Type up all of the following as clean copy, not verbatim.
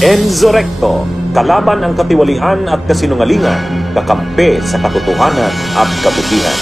Enzo Recto, kalaban ang katiwalian at kasinungalingan, kakampi sa katotohanan at kabutihan.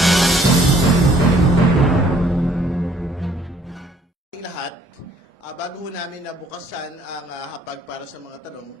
Lahat, bago ho namin nabukasan ang hapag para sa mga tanong,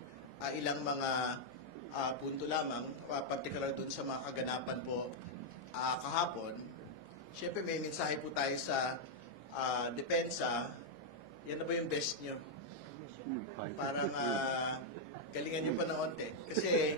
ilang mga punto lamang, particular dun sa mga kaganapan po kahapon. Siyempre may mensahe po tayo sa depensa. Yan na ba yung best nyo? Parang galingan nyo pa ng onte. Kasi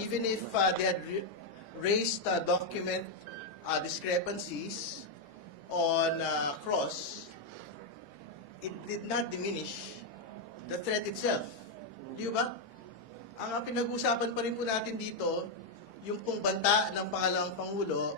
even if they had raised document discrepancies on Cross, it did not diminish the threat itself. Di ba? Ang pinag-usapan pa rin po natin dito, yung pong banta ng pangalawang Pangulo,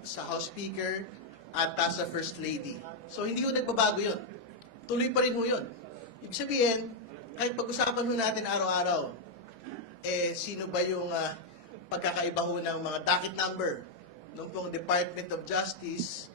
sa House Speaker, at sa First Lady. So hindi ko nagbabago yun. Tuloy pa rin ho yun. Ibig sabihin, kahit pag-usapan ho natin araw-araw, sino ba yung pagkakaiba ho ng mga docket number ng pong Department of Justice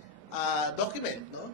document, no?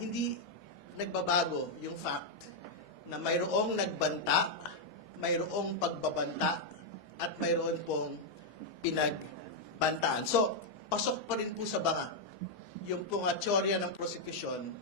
Hindi nagbabago yung fact na mayroong nagbanta, mayroong pagbabanta, at mayroon pong pinagbantaan. So, pasok pa rin po sa banga yung pong teorya ng prosecution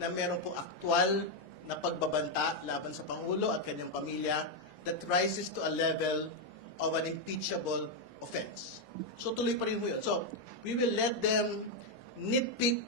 na mayroon pong aktwal na pagbabanta laban sa Pangulo at kanyang pamilya that rises to a level of an impeachable offense. So, tuloy pa rin po yun. So, we will let them nitpick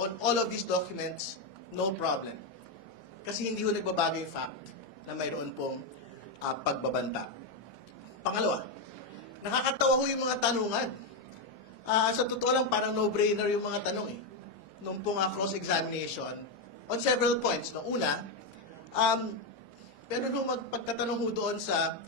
on all of these documents, no problem. Kasi hindi ko nagbabago yung fact na mayroon pong pagbabanta. Pangalawa, nakakatawa ko yung mga tanungan. Sa totoo lang, parang no-brainer yung mga tanong eh. Nung pong cross-examination on several points. No? Una, pero nung magpagtatanong ho doon sa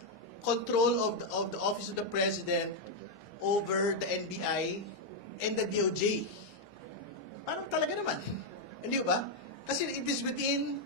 control of the Office of the President over the NBI and the DOJ. Parang talaga naman. Hindi ba? Kasi it is within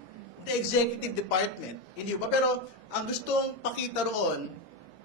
the executive department. Hindi ba? Pero ang gustong pakita roon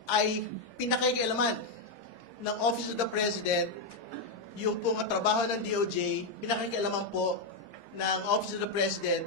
ay pinakikialaman ng Office of the President, yung pong trabaho ng DOJ, pinakikialaman po ng Office of the President,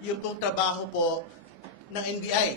yung pong trabaho po ng NBI.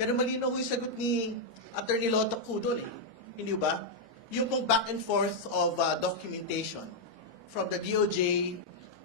Pero malinaw ko yung sagot ni Attorney Lotoc po doon eh. Hindi ba? Yung pong back and forth of documentation from the DOJ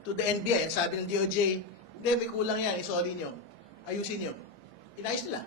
to the NBI. And sabi ng DOJ, hindi, may kulang yan, isolin nyo, ayusin nyo. Inayos nila.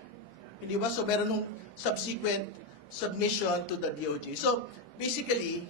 Hindi ba? So meron nung subsequent submission to the DOJ. So basically,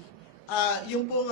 yung pong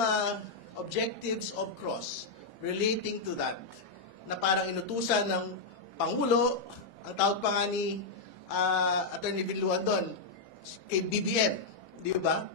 objectives of Cross relating to that, na parang inutusan ng Pangulo, ang tawag pa nga ni Attorney Villuan doon, kay BBM, di ba?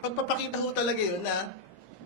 Pagpapakita ho talaga yun na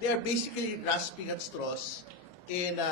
they are basically grasping at straws in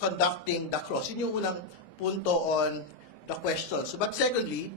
conducting the Cross. Yun yung unang punto on the question. So, but secondly,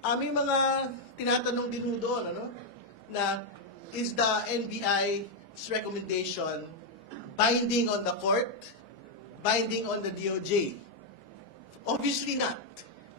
may mga tinatanong din ho doon, ano? Na is the NBI's recommendation binding on the court, binding on the DOJ? Obviously not.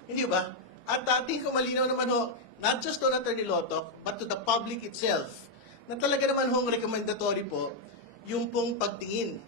Hindi ba? At tingin ko malinaw naman ho, not just to Attorney Lotoc, but to the public itself, na talaga naman hong recommendatory po yung pong pagtingin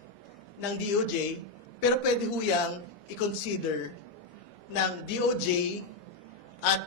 ng DOJ, pero pwede ho yang i-consider ng DOJ at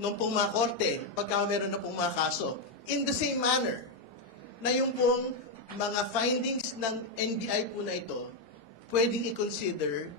nung pong mga korte, pagka meron na pong mga kaso. In the same manner, na yung pong mga findings ng NBI po na ito, pwedeng i-consider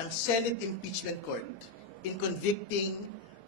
ng Senate Impeachment Court in convicting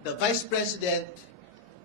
the Vice President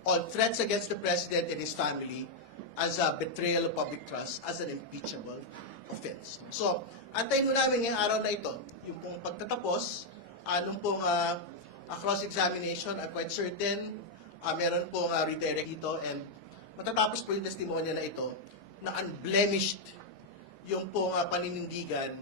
on threats against the President and his family as a betrayal of public trust, as an impeachable offense. So, antayin mo namin ngayong araw na ito, yung pong pagtatapos, nung pong cross-examination, I'm quite certain, meron pong redirect ito, and matatapos po yung testimonya na ito, na unblemished yung pong paninindigan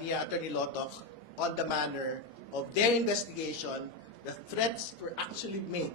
ni Attorney Lotoc on the manner of their investigation, the threats were actually made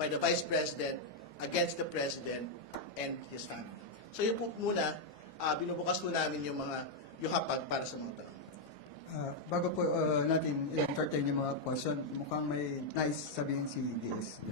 by the Vice President against the President and his family. So yun po muna, binubukas po namin yung hapag para sa mga tanong. Bago po natin i-entertain yung mga question, mukhang may nais sabihin si DS.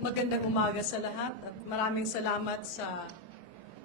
Magandang umaga sa lahat at maraming salamat sa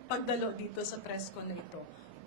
pagdalo dito sa press con na ito.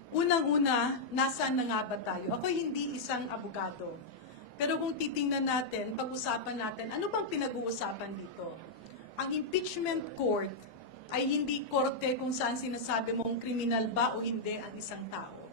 Unang-una, nasaan na nga ba tayo? Ako hindi isang abogado. Pero kung titingnan natin, pag-usapan natin, ano bang pinag-uusapan dito? Ang impeachment court ay hindi korte kung saan sinasabi mong kriminal ba o hindi ang isang tao.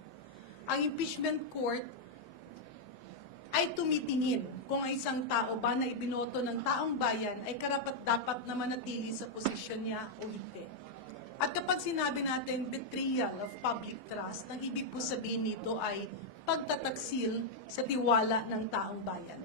Ang impeachment court ay tumitingin kung ang isang tao ba na ibinoto ng taong bayan ay karapat-dapat na manatili sa posisyon niya o hindi. At kapag sinabi natin betrayal of public trust, ang ibig po sabihin nito ay pagtataksil sa tiwala ng taong bayan.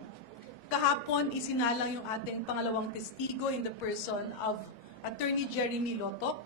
Kahapon, isinalang yung ating pangalawang testigo in the person of Attorney Jeremy Lotok,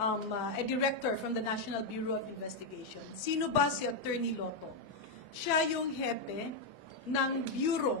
a director from the National Bureau of Investigation. Sino ba si Attorney Lotok? Siya yung hepe ng bureau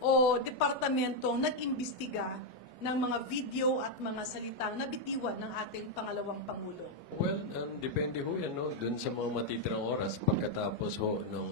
o departamentong nag-imbestiga ng mga video at mga salitang nabitiwan ng ating pangalawang Pangulo. Well, depende ho yan, no? Dun sa mga matitirang oras pagkatapos ho ng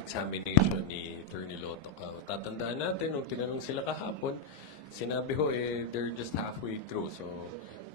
examination ni Attorney Lotok. Tatandaan natin, nung tinanong sila kahapon, sinabi ho, they're just halfway through. So,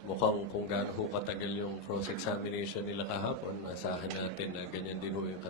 mukhang kung gaano ho katagal yung cross-examination nila kahapon, asahan natin na ganyan din ho yung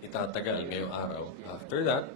itatagal ngayong araw. After that,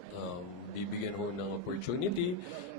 bibigyan ho ng opportunity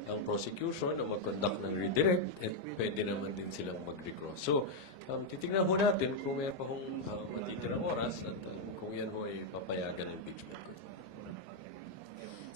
ang prosecution na mag-conduct ng redirect at pwede naman din silang mag-recross. So, titignan ho natin kung may pa hong matitirang oras at kung yan ho ay papayagan ng impeachment court.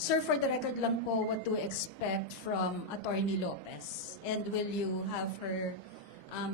Sir, for the record lang po, what to expect from Attorney Lopez? And will you have her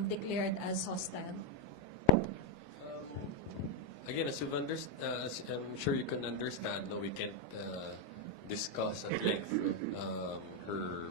declared as hostile? Again, as I'm sure you can understand, no, we can't discuss at length her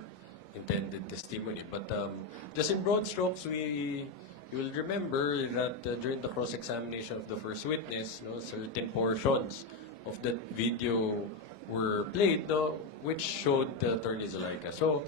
intended testimony. But just in broad strokes, you will remember that during the cross-examination of the first witness, no, certain portions of that video were played, no, which showed Attorney Zulaika. So,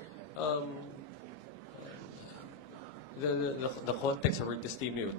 the context of her testimony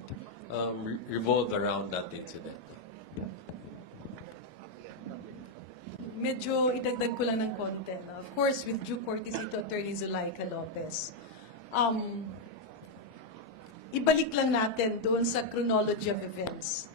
revolved around that incident. Medyo idagdag ko lang ng konti. Of course, with due courtesy to Attorney Zulaika Lopez, ibalik lang natin doon sa chronology of events.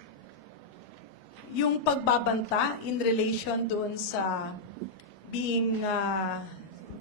Yung pagbabanta in relation doon sa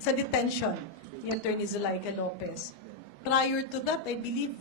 sa detention ni Attorney Zulaika Lopez. Prior to that, I believe,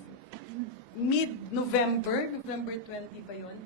mid-November, November 20 ba yun?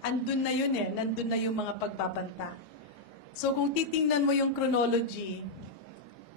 Andun na yun nandun na yung mga pagbabanta. So kung titingnan mo yung chronology,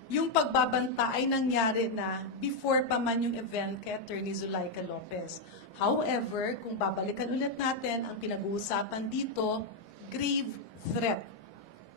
yung pagbabanta ay nangyari na before pa man yung event kay Attorney Zulaika Lopez. However, kung babalikan ulit natin, ang pinag-uusapan dito, grave threat.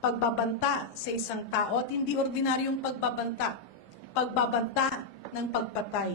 Pagbabanta sa isang tao at hindi ordinaryong pagbabanta. Pagbabanta ng pagpatay.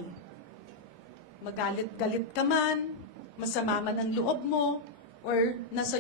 Magalit-galit ka man, masama man ang loob mo, or nasa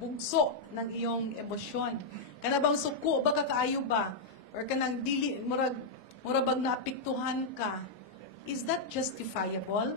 bugso ng iyong emosyon. Kana bang suko ba kakaayo ba? Or kanang dili murag naapektuhan ka? Is that justifiable?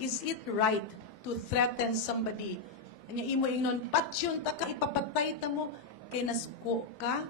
Is it right to threaten somebody? Anya imo ingnon patyon ta ka ipapatay ta mo kay nasuko ka?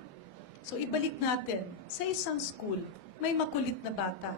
So ibalik natin sa isang school, may makulit na bata.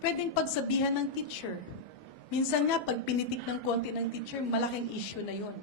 Pwedeng pagsabihan ng teacher. Minsan nga, pag pinitik ng konti ng teacher, malaking issue na yon.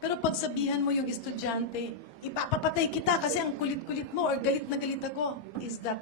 Pero pagsabihan mo yung estudyante, ipapapatay kita kasi ang kulit-kulit mo or galit na galit ako. Is that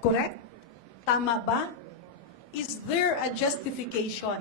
correct? Tama ba? Is there a justification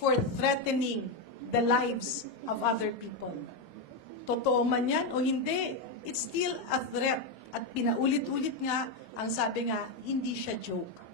for threatening the lives of other people? Totoo man yan o hindi, it's still a threat. At pinaulit-ulit nga, ang sabi nga, hindi siya joke.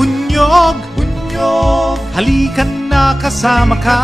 Bunyog, bunyog, halikan na kasama ka.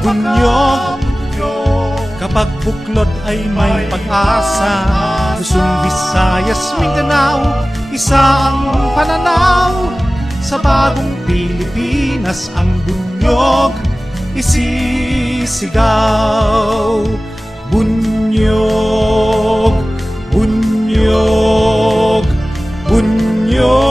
Bunyog, kapag buklod ay may pag-asa. Luzon, Visayas, Mindanao, isa ang pananaw. Sa bagong Pilipinas ang bunyog isisigaw. Bunyog.